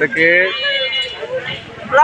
থেকে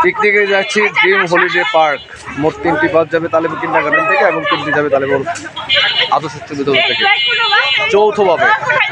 পিকনিকে যাচ্ছি ড্রিম হলিডে পার্ক। মোট 3টি বাস যাবে তালিপুর কিন্ডারগার্টেন থেকে এবং 3টি যাবে তালিপুর আদর্শ উচ্চ বিদ্যালয় থেকে যৌথভাবে।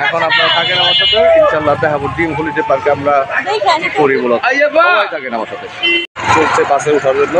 এখন আপনারা থাকেন আমার সাথে, ইনশাল্লাহ দেখাবো ড্রিম হলিডে পার্কে আমরা কি করি বলো। সবাই থাকেন আমার সাথে। চলছে বাসে ওঠার জন্য।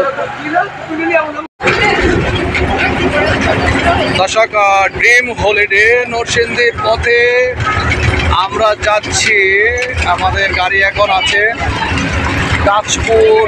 দর্শক, ড্রিম হলিডে নরসিংদীর পথে আমরা যাচ্ছি। আমাদের গাড়ি এখন আছে কাঁচপুর,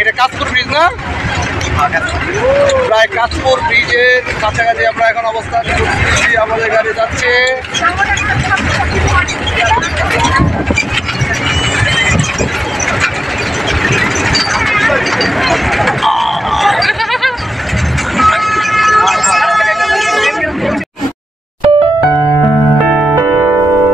এটা কাঁচপুর ব্রিজ না, প্রায় কাঁচপুর ব্রিজের কাছাকাছি আমরা এখন অবস্থান করতেছি। আমাদের গাড়ি যাচ্ছে।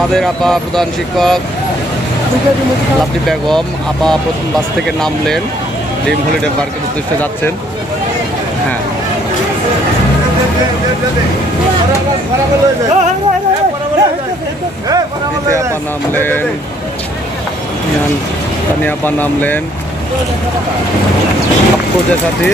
আমাদের আপা প্রধান শিক্ষক লাভলি বেগম আপা প্রথম বাস থেকে নামলেন, ড্রিম হলিডে পার্কের উদ্দেশ্যে যাচ্ছেন। হ্যাঁ, আপা নামলেন, তানিয়া আপা নামলেন, প্রজা সাথী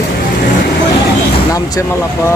নামছে মালাপা।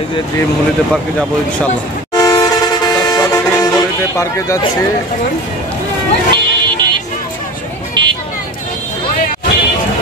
এই যে ড্রিম হলিডে পার্কে যাবো ইনশাল্লাহ। ড্রিম হলিডে পার্কে যাচ্ছে।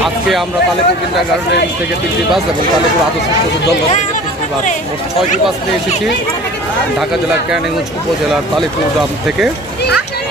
আজকে আমরা তালিপুর কিন্ডারগার্টেন থেকে 3টি বাস এবং তালিপুর আদর্শ উচ্চ বিদ্যালয় থেকে 3টি বাস, মোট 6টি বাস নিয়ে এসেছি ঢাকা জেলার ক্যানিগঞ্জ উপজেলার তালিপুর গ্রাম থেকে।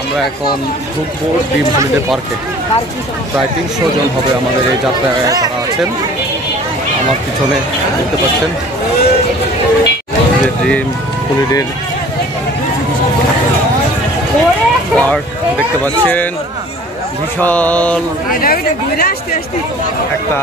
আমরা এখন ঢুকবো ড্রিম হলিডে পার্কে। প্রায় 300 জন হবে আমাদের এই যাত্রায় তারা আছেন। আমার পিছনে দেখতে পাচ্ছেন যে ড্রিম হলিডে পার্ক দেখতে পাচ্ছেন। বিশাল একটা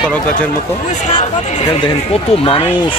সড়ক গাছের মতো। এখানে দেখেন কত মানুষ।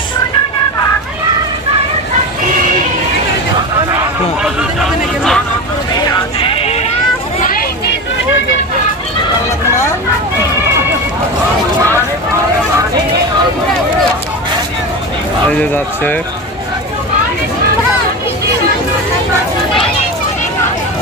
এই যে যাচ্ছে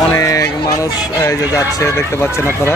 অনেক মানুষ, এই যে যাচ্ছে দেখতে পাচ্ছেন আপনারা।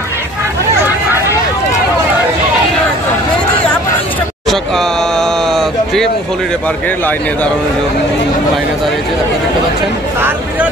ড্রিম হলিডে পার্কে লাইনে দাঁড়িয়েছে আপনারা দেখতে পাচ্ছেন।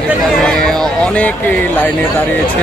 এখানে অনেকেই লাইনে দাঁড়িয়েছে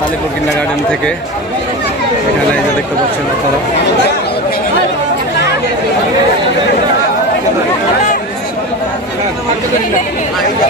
তালিপুর কিন্ডারগার্টেন থেকে। এখানে এই যে দেখতে পাচ্ছেন আপনারা।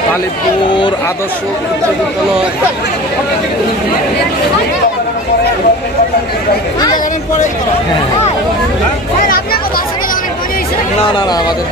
তালিপুর আদর্শ উচ্চ বিদ্যালয়। না না না, আমাদের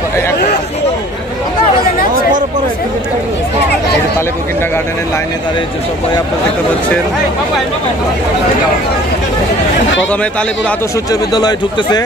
তালিপুর কিন্ডারগার্টেনের লাইনে দাঁড়িয়েছে সবাই আপনারা দেখতে পাচ্ছেন। প্রথমে তালিপুর আদর্শ উচ্চ বিদ্যালয়ে ঢুকতেছে।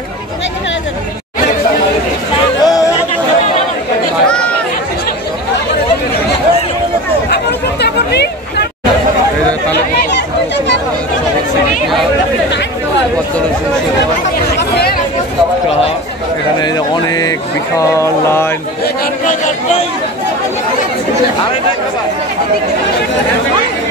এখানে অনেক বিশাল লাইন।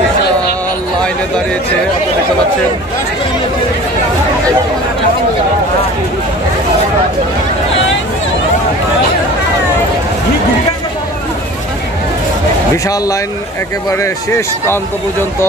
বিশাল লাইনে দাঁড়িয়েছে আপনারা দেখতে পাচ্ছেন। বিশাল লাইন একেবারে শেষ প্রান্ত পর্যন্ত।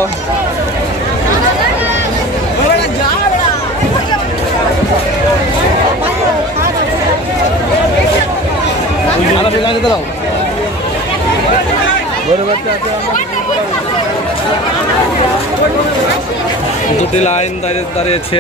দুটি লাইন দাঁড়িয়েছে।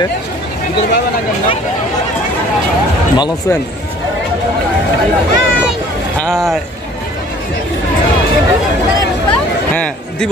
ভালো আছেন? হ্যাঁ, দিব।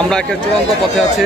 আমরা একটা চূড়ান্ত পথে আছি।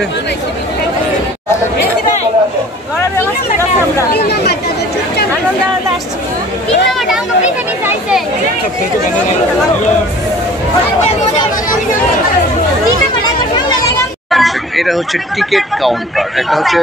এটা হচ্ছে টিকিট কাউন্টার, একটা হচ্ছে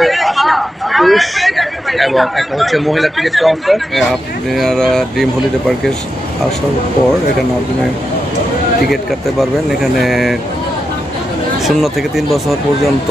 পুরুষ এবং একটা হচ্ছে মহিলা টিকিট কাউন্টার। আপনারা ড্রিম হলিডে পার্কে আসার পর এখানে আপনি টিকিট কাটতে পারবেন। এখানে 0 থেকে 3 বছর পর্যন্ত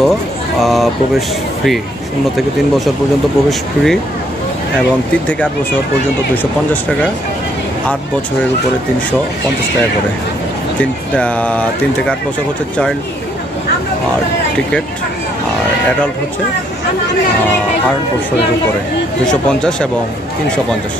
প্রবেশ ফ্রি, 0 থেকে 3 বছর পর্যন্ত প্রবেশ ফ্রি এবং 3 থেকে 8 বছর পর্যন্ত 250 টাকা, 8 বছরের উপরে 350 টাকা করে। 3 থেকে 8 বছর হচ্ছে চাইল্ড আর টিকিট, আর অ্যাডাল্ট হচ্ছে 8 বছরের উপরে 250 এবং 350।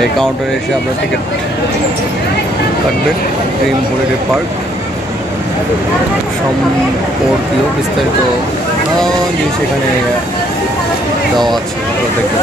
এই কাউন্টারে এসে আপনারা টিকিট কাটবেন। ড্রিম হলিডে পার্ক সম্পর্কীয় বিস্তারিত জিনিস এখানে দেওয়া আছে, দেখতে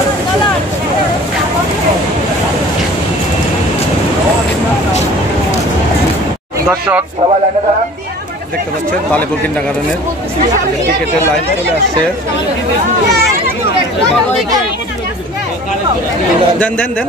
দর্শক দেখতে পাচ্ছেন তালেপুর কিন্ডারগার্টেনের টিকিটের লাইন চলে আসছে। দেন দেন দেন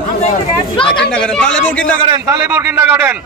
kindergarten, Talepur kindergarten, Talepur kindergarten.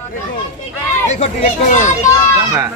হ্যাঁ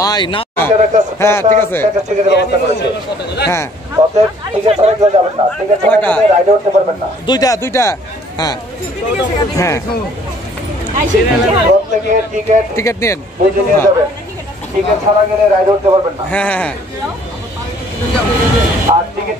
ভাই না, হ্যাঁ ঠিক আছে, হ্যাঁ দুইটা দুইটা, হ্যাঁ হ্যাঁ টিকিট নিন, হ্যাঁ হ্যাঁ হ্যাঁ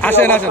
আসেন আসেন,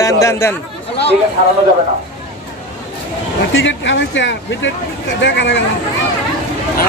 দেন দেন দেন,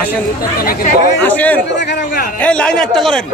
আসেন আসেন, এই লাইন একটা করেন,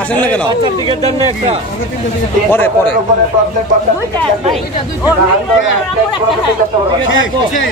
আসেন না কেন, পরে পরে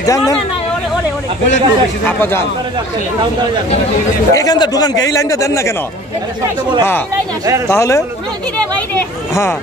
যান যান আপা যান, এখান থেকে ঢুকান, এই লাইনটা দেন না কেন? হ্যাঁ তাহলে হ্যাঁ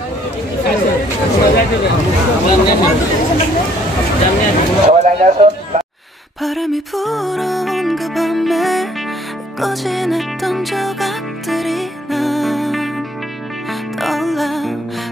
바람이 불어온 그 밤에 꺼진했던 조각들이 난 떠올라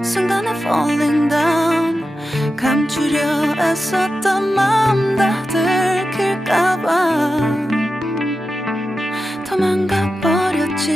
순간에 falling down 감추려 애썼던 마음 다 들킬까봐 도망가 버렸지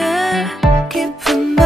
yeah. 깊은 밤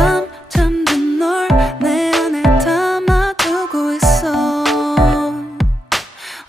잠든 널 내 안에 담아두고 있어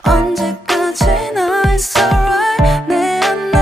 언제까지나 it's alright 내 안에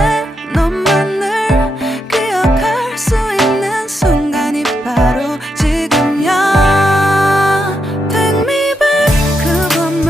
너만을 기억할 수 있는 순간이 바로 지금이야 Take me back 그 밤을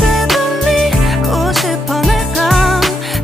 되돌리고 싶어 내가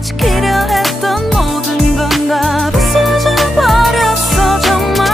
지키려 했던 모든 건 다 부서져 버렸어 정말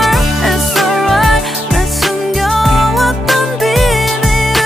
It's alright 내 숨겨왔던 비밀을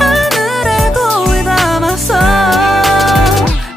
하늘에 고이 담았어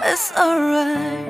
It's alright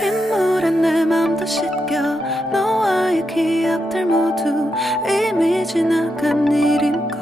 빗물에 내 맘도 씻겨 너와의 기억들 모두 이미 지나간 일인걸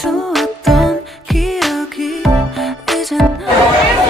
좋았던 기억이 이젠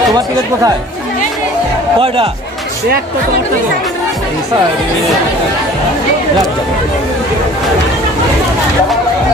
তোমার টিকিট কোথায়? কয়টা? একটা তো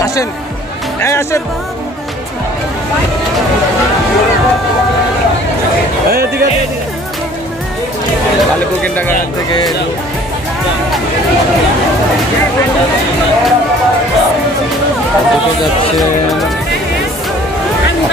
আসেন, এই আসেন, তালেপুর কিন্ডারগার্টেন থেকে ঢুকে যাচ্ছেন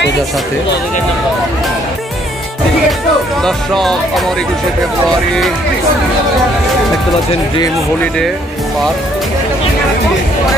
পূজার সাথে। দর্শক আমার 21শে ফেব্রুয়ারি দেখতে পাচ্ছেন ড্রিম হলিডে পার্ক।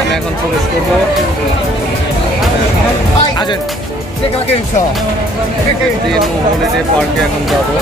আমি এখন প্রবেশ করবো, আসেন ড্রিম হলিডে পার্কে এখন যাবো।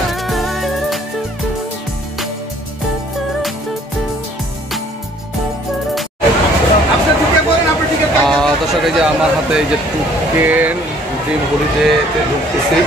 দর্শক এই যে আমার হাতে এই যে টোকেন ড্রিম হলিডেতে ঢুকতেছি,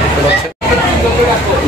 দেখতে পাচ্ছেন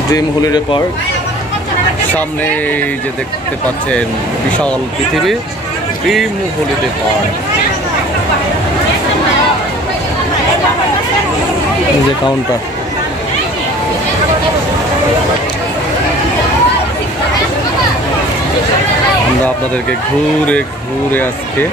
ড্রিম হলিডে পার্ক। সামনে এই যে দেখতে পাচ্ছেন বিশাল পৃথিবী, ড্রিম হলিডে পার্ক। এই যে কাউন্টার, আমরা আপনাদেরকে ঘুরে ঘুরে আজকে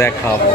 দেখাবো।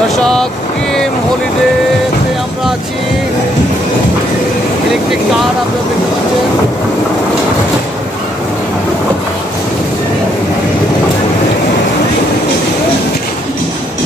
দর্শক ড্রিম হলিডেতে আমরা আছি, ইলেকট্রিক কার আপনারা দেখতে পাচ্ছেন।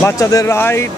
বাচ্চাদের রাইড,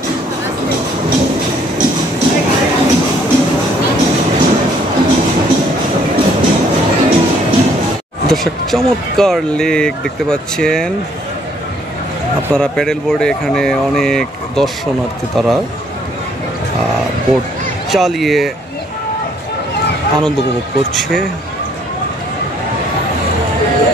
দর্শক চমৎকার লেক দেখতে পাচ্ছেন আপনারা। প্যাডেল বোর্ডে এখানে অনেক দর্শনার্থী তারা বোট চালিয়ে আনন্দ উপভোগ করছে।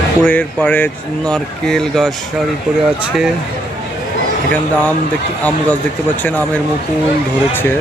পুকুরের পাড়ে নারকেল গাছ সারি করে আছে। এখানে আম গাছ দেখতে পাচ্ছেন, আমের মুকুল ধরেছে।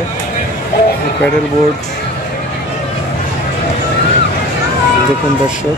প্যাডেল বোর্ড দেখুন দর্শক,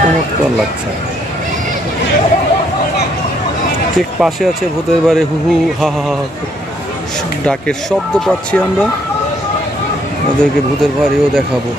চমৎকার লাগছে। ঠিক পাশে আছে ভূতের বাড়ি, হু হু হা হা হা ডাকের শব্দ পাচ্ছি আমরা। ওদেরকে ভূতের বাড়িও দেখাবো।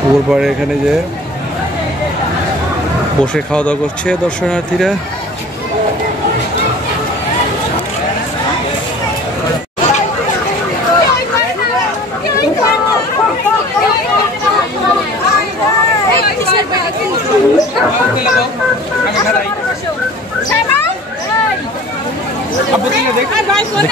পুকুর পাড়ে এখানে যে বসে খাওয়া দাওয়া করছে দর্শনার্থীরা।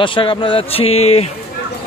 দর্শক আমরা যাচ্ছি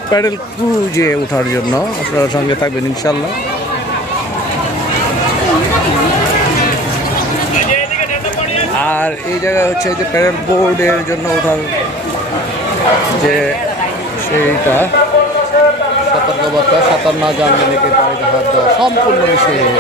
প্যাডেল ক্রুজে ওঠার জন্য, আপনারা সঙ্গে থাকবেন ইনশাল্লাহ। আর এই জায়গায় হচ্ছে যে প্যাডেল বোর্ডের জন্য ওঠার যে সেইটা সতর্কবার্তা, সাঁতার না জানলে নাকি পানিতে হাত দেওয়া সম্পূর্ণ নিষেধ।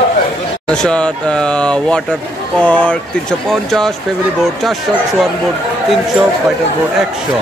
Water park 350, family board 400, swan board 300, fighter board 100।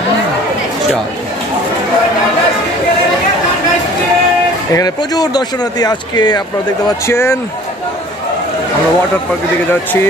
এখানে প্রচুর দর্শনার্থী আজকে আপনারা দেখতে পাচ্ছেন। আমরা ওয়াটার পার্কের দিকে যাচ্ছি।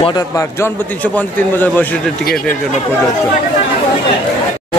ওয়াটার পার্ক জনপ্রতি 353 বছর বয়সের টিকিটের জন্য প্রযোজ্য।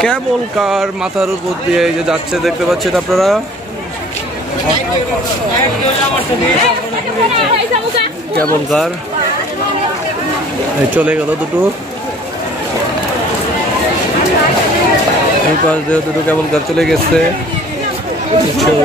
কেবল কার মাথার উপর দিয়ে এই যে যাচ্ছে দেখতে পাচ্ছেন আপনারা। কেবল কার চলে গেল দুটো, এই পাশ দিয়ে দুটো কেবল কার চলে গেছে।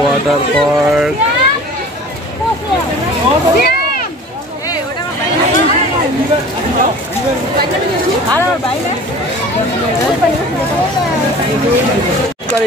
ওয়াটার পার্ক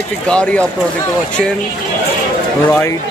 একটি গাড়ি আপনারা দেখতে পাচ্ছেন, রাইড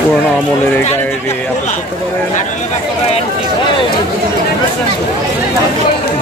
পুরোনো আমলের এই গাড়ি আপনি করতে পারেন।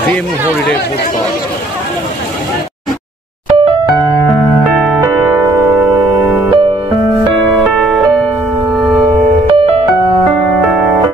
Dream holiday food park.